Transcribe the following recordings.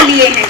अपना लिए हैं।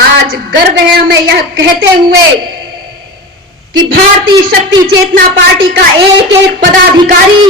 आज गर्व है हमें यह कहते हुए कि भारतीय शक्ति चेतना पार्टी का एक एक पदाधिकारी,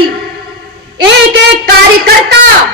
एक एक कार्यकर्ता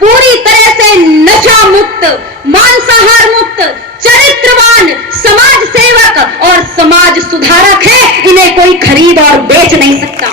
पूरी तरह से नशा मुक्त, मांसाहार मुक्त, चरित्रवान, समाज सेवक और समाज सुधारक है। इन्हें कोई खरीद और बेच नहीं सकता।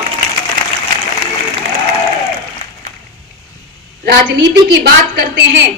राजनीति की बात करते हैं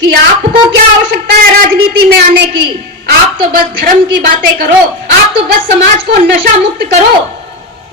कि आपको क्या आवश्यकता है राजनीति में आने की? आप तो बस धर्म की बातें करो, आप तो बस समाज को नशा मुक्त करो।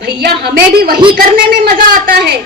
भैया, हमें भी वही करने में मजा आता है,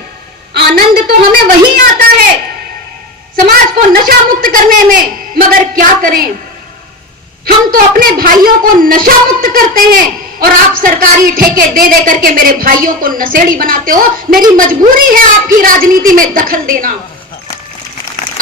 आनंद तो हमें वही आता है, समाज को नशा मुक्त करने में। मगर क्या करें, हम तो अपने भाइयों को नशा मुक्त करते हैं और आप सरकारी ठेके दे दे करके मेरे भाइयों को नशेड़ी बनाते हो। मेरी मजबूरी है आपकी राजनीति में दखल देना।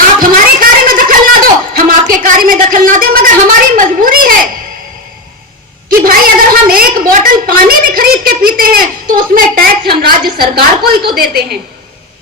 आप हमारे कार्य में दखल ना दो, हम आपके कार्य में दखल ना दें, मगर हमारी मजबूरी है कि भाई अगर हम एक बोतल पानी भी खरीद के पीते हैं तो उसमें टैक्स हम राज्य सरकार को ही तो देते हैं।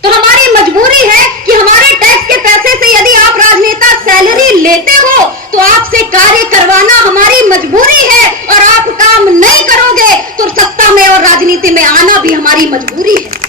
तो हमारी मजबूरी है कि हमारे टैक्स के पैसे से यदि आप राजनेता सैलरी लेते हो तो आपसे कार्य करवाना हमारी मजबूरी है, और आप काम नहीं करोगे तो सत्ता में और राजनीति में आना भी हमारी मजबूरी है।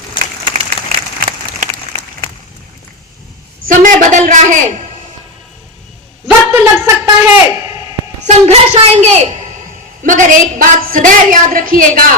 समय बदल रहा है, वक्त लग सकता है, संघर्ष आएंगे, मगर एक बात सदैव याद रखिएगा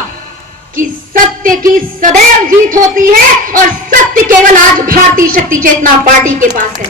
कि सत्य की सदैव जीत होती है और सत्य केवल आज भारतीय शक्ति चेतना पार्टी के पास है।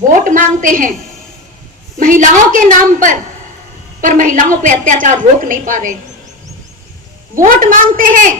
वोट मांगते हैं महिलाओं के नाम पर महिलाओं पे अत्याचार रोक नहीं पा रहे। वोट मांगते हैं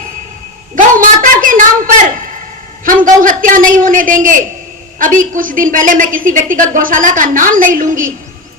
गौ माता के नाम पर, हम गौ हत्या नहीं होने देंगे। अभी कुछ दिन पहले, मैं किसी व्यक्तिगत गौशाला का नाम नहीं लूंगी,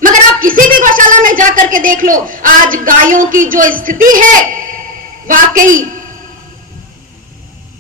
मगर आप किसी भी गौशाला में जाकर के देख लो, आज गायों की जो स्थिति है, वाकई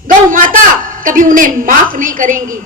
गौ माता कभी उन्हें माफ नहीं करेंगी।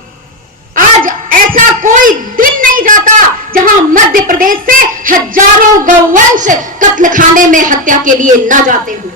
आज ऐसा कोई दिन नहीं जाता जहां मध्य प्रदेश से हजारों गौवंश कत्लखाने में हत्या के लिए ना जाते हो।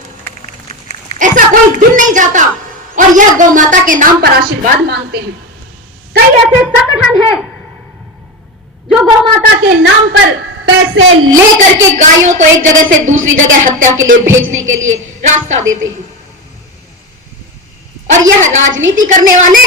ऐसा कोई दिन नहीं जाता, और यह गौ माता के नाम पर आशीर्वाद मांगते हैं। कई ऐसे संगठन हैं जो गौ माता के नाम पर पैसे लेकर के गायों को एक जगह से दूसरी जगह हत्या के लिए भेजने के लिए रास्ता देते हैं। और यह राजनीति करने वाले,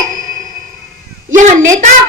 यह नेता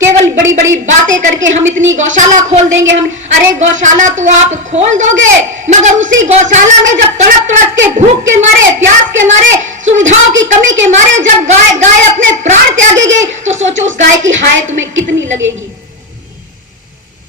केवल बड़ी बड़ी बातें करके हम इतनी गौशाला खोल देंगे, हम, अरे गौशाला तो आप खोल दोगे, मगर उसी गौशाला में जब तड़प तड़प के, भूख के मारे, प्यास के मारे, सुविधाओं की कमी के मारे जब गाय अपने प्राण त्यागेगी तो सोचो उस गाय की हाय तुम्हें कितनी लगेगी।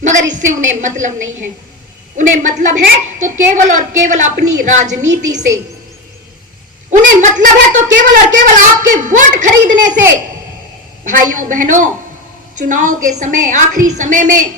मगर इससे उन्हें मतलब नहीं है, उन्हें मतलब है तो केवल और केवल अपनी राजनीति से, उन्हें मतलब है तो केवल और केवल आपके वोट खरीदने से। भाइयों बहनों, चुनाव के समय, आखिरी समय में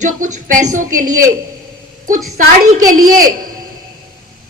जो कुछ पैसों के लिए, कुछ साड़ी के लिए,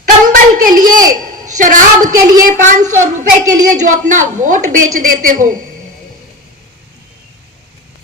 कंबल के लिए, शराब के लिए, 500 रुपए के लिए जो अपना वोट बेच देते हो,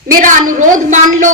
मेरा अनुरोध मान लो,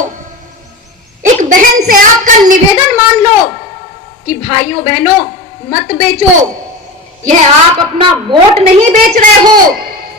एक बहन से आपका निवेदन मान लो कि भाइयों बहनों मत बेचो। यह आप अपना वोट नहीं बेच रहे हो,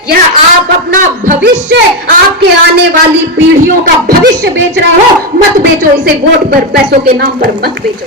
यह आप अपना भविष्य, आपके आने वाली पीढ़ियों का भविष्य बेच रहे हो। मत बेचो इसे, वोट पर, पैसों के नाम पर मत बेचो।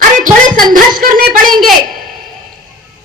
अरे थोड़े संघर्ष करने पड़ेंगे,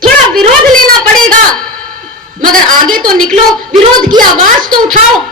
थोड़ा विरोध लेना पड़ेगा, मगर आगे तो निकलो, विरोध की आवाज तो उठाओ।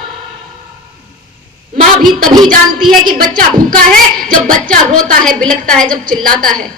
मां भी तभी जानती है कि बच्चा भूखा है जब बच्चा रोता है, बिलखता है, जब चिल्लाता है।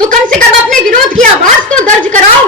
तो कम से कम अपने विरोध की आवाज तो दर्ज कराओ।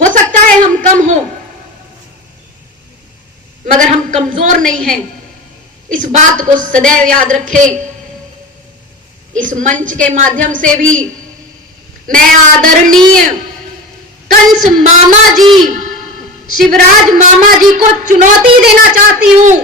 हो सकता है हम कम हो, मगर हम कमजोर नहीं हैं, इस बात को सदैव याद रखें। इस मंच के माध्यम से भी मैं आदरणीय कंस मामा जी, शिवराज मामा जी को चुनौती देना चाहती हूं।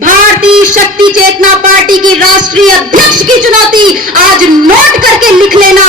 भारतीय शक्ति चेतना पार्टी की राष्ट्रीय अध्यक्ष की चुनौती आज नोट करके लिख लेना।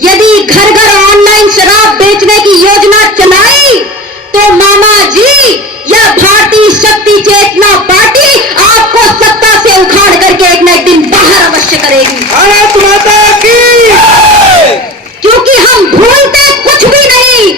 यदि घर घर ऑनलाइन शराब बेचने की योजना चलाई तो मामा जी, यह भारतीय शक्ति चेतना पार्टी आपको सत्ता से उखाड़ करके एक न एक दिन करेगी। भारत माता की। क्योंकि हम भूलते कुछ भी नहीं,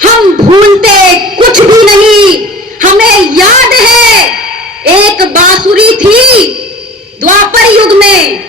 हम भूलते कुछ भी नहीं। हमें याद है एक बांसुरी थी द्वापर युग में,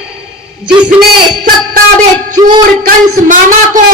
जिसने सत्ता में चूर कंस मामा को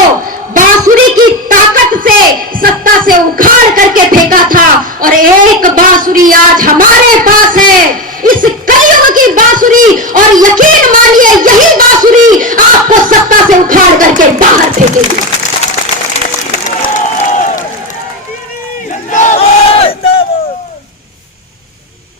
बांसुरी की ताकत से सत्ता से उखाड़ करके फेंका था। और एक बांसुरी आज हमारे पास है, इस कलयुग की बांसुरी, और यकीन मानिए यही बांसुरी आपको सत्ता से उखाड़ करके बाहर फेंकेगी।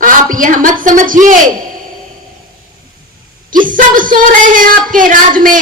आप यह मत समझिए कि सब सो रहे हैं आपके राज में।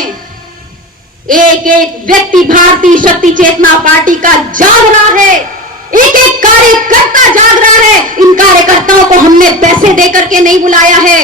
एक एक व्यक्ति भारतीय शक्ति चेतना पार्टी का जाग रहा है, एक एक कार्यकर्ता जाग रहा है। इन कार्यकर्ताओं को हमने पैसे देकर के नहीं बुलाया है,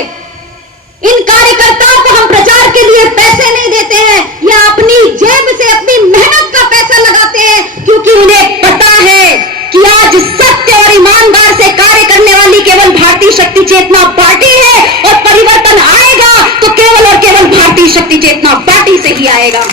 इन कार्यकर्ताओं को हम प्रचार के लिए पैसे नहीं देते हैं, या अपनी जेब से अपनी मेहनत का पैसा लगाते हैं, क्योंकि उन्हें पता है कि आज सत्य और ईमानदार से कार्य करने वाली केवल भारतीय शक्ति चेतना पार्टी है, और परिवर्तन आएगा तो केवल और केवल भारतीय शक्ति चेतना पार्टी से ही आएगा।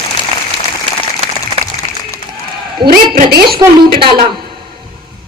पूरे प्रदेश को लूट डाला,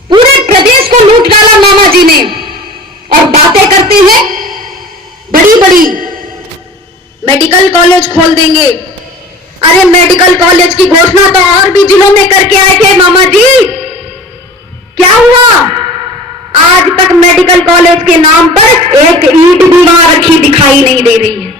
पूरे प्रदेश को लूट डाला मामा जी ने, और बातें करते हैं बड़ी बड़ी मेडिकल कॉलेज खोल देंगे। अरे मेडिकल कॉलेज की घोषणा तो और भी जिलों में करके आए थे मामा जी, क्या हुआ? आज तक मेडिकल कॉलेज के नाम पर एक ईंट भी वहां रखी दिखाई नहीं दे रही है।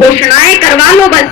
घोषणाएं करवा लो बस,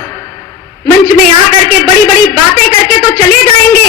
मंच में आकर के बड़ी बड़ी बातें करके तो चले जाएंगे,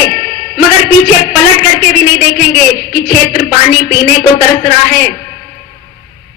मगर पीछे पलट करके भी नहीं देखेंगे कि क्षेत्र पानी पीने को तरस रहा है,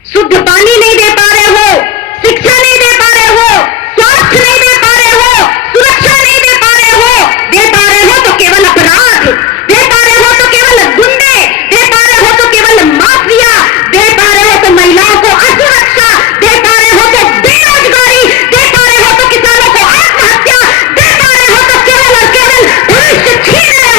शुद्ध पानी नहीं दे पा रहे हो, शिक्षा नहीं दे पा रहे हो, स्वास्थ्य नहीं दे पा रहे हो, सुरक्षा नहीं दे पा रहे हो। दे पा रहे हो तो केवल अपराध, दे पा रहे हो तो केवल गुंडे, दे पा रहे हो तो केवल माफिया, दे पा रहे हो तो महिलाओं को असुरक्षा, दे पा रहे हो तो बेरोजगारी, दे पा रहे हो तो किसानों को आत्महत्या, दे पा रहे हो तो केवल और केवल भविष्य छीन रहे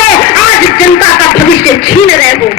हो। आज जनता का भविष्य छीन रहे हो।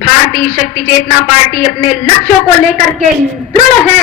भारतीय शक्ति चेतना पार्टी अपने लक्ष्यों को लेकर के दृढ़ है,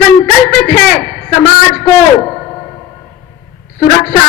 संकल्पित है। समाज को सुरक्षा,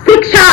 शिक्षा,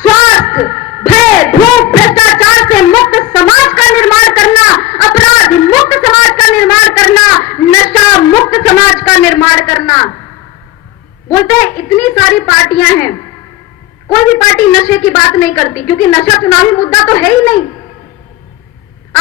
स्वास्थ्य, भय, भूख, भ्रष्टाचार से मुक्त समाज का निर्माण करना, अपराध मुक्त समाज का निर्माण करना, नशा मुक्त समाज का निर्माण करना। बोलते हैं इतनी सारी पार्टियां हैं, कोई भी पार्टी नशे की बात नहीं करती, क्योंकि नशा चुनावी मुद्दा तो है ही नहीं।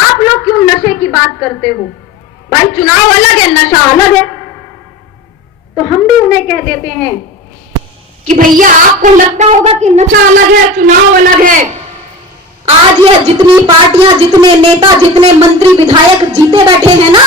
आप लोग क्यों नशे की बात करते हो? भाई चुनाव अलग है, नशा अलग है। तो हम भी उन्हें कह देते हैं कि भैया आपको लगता होगा कि नशा अलग है, चुनाव अलग है। आज यह जितनी पार्टियां, जितने नेता, जितने मंत्री विधायक जीते बैठे हैं ना,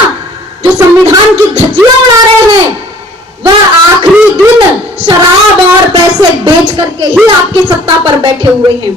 जो संविधान की धज्जियां उड़ा रहे हैं, वह आखिरी दिन शराब और पैसे बेच करके ही आपकी सत्ता पर बैठे हुए हैं।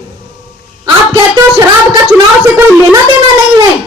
आप कहते हो शराब का चुनाव से कोई लेना देना नहीं है।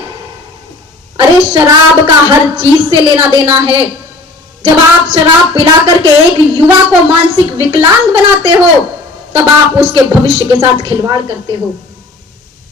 अरे शराब का हर चीज से लेना देना है। जब आप शराब पिला करके एक युवा को मानसिक विकलांग बनाते हो, तब आप उसके भविष्य के साथ खिलवाड़ करते हो।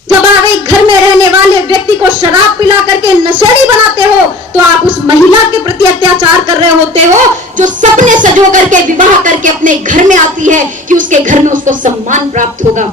जब आप एक घर में रहने वाले व्यक्ति को शराब पिला करके नशेड़ी बनाते हो, तो आप उस महिला के प्रति अत्याचार कर रहे होते हो, जो सपने सजो करके विवाह करके अपने घर में आती है कि उसके घर में उसको सम्मान प्राप्त होगा।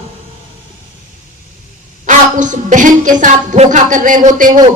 आप उस बहन के साथ धोखा कर रहे होते हो,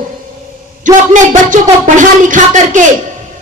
जो अपने बच्चों को पढ़ा लिखा करके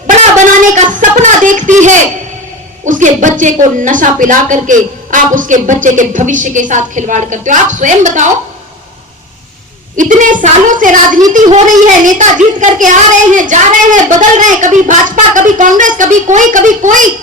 बड़ा बनाने का सपना देखती है। उसके बच्चे को नशा पिला करके आप उसके बच्चे के भविष्य के साथ खिलवाड़ करते हो। आप स्वयं बताओ, इतने सालों से राजनीति हो रही है, नेता जीत करके आ रहे हैं, जा रहे हैं, बदल रहे हैं, कभी भाजपा, कभी कांग्रेस, कभी कोई,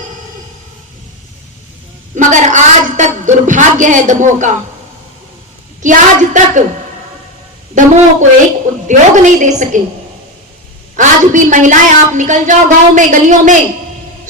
मगर आज तक दुर्भाग्य है दमोह का कि आज तक दमोह को एक उद्योग नहीं दे सके। आज भी महिलाएं, आप निकल जाओ गांव में, गलियों में,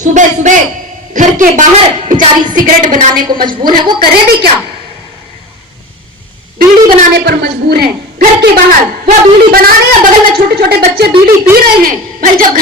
सुबह सुबह घर के बाहर बेचारी सिगरेट बनाने को मजबूर है। वो करे भी क्या? बीड़ी बनाने पर मजबूर है। घर के बाहर वो बीड़ी बना रहे हैं, बगल में छोटे छोटे बच्चे बीड़ी पी रहे हैं। भाई जब घर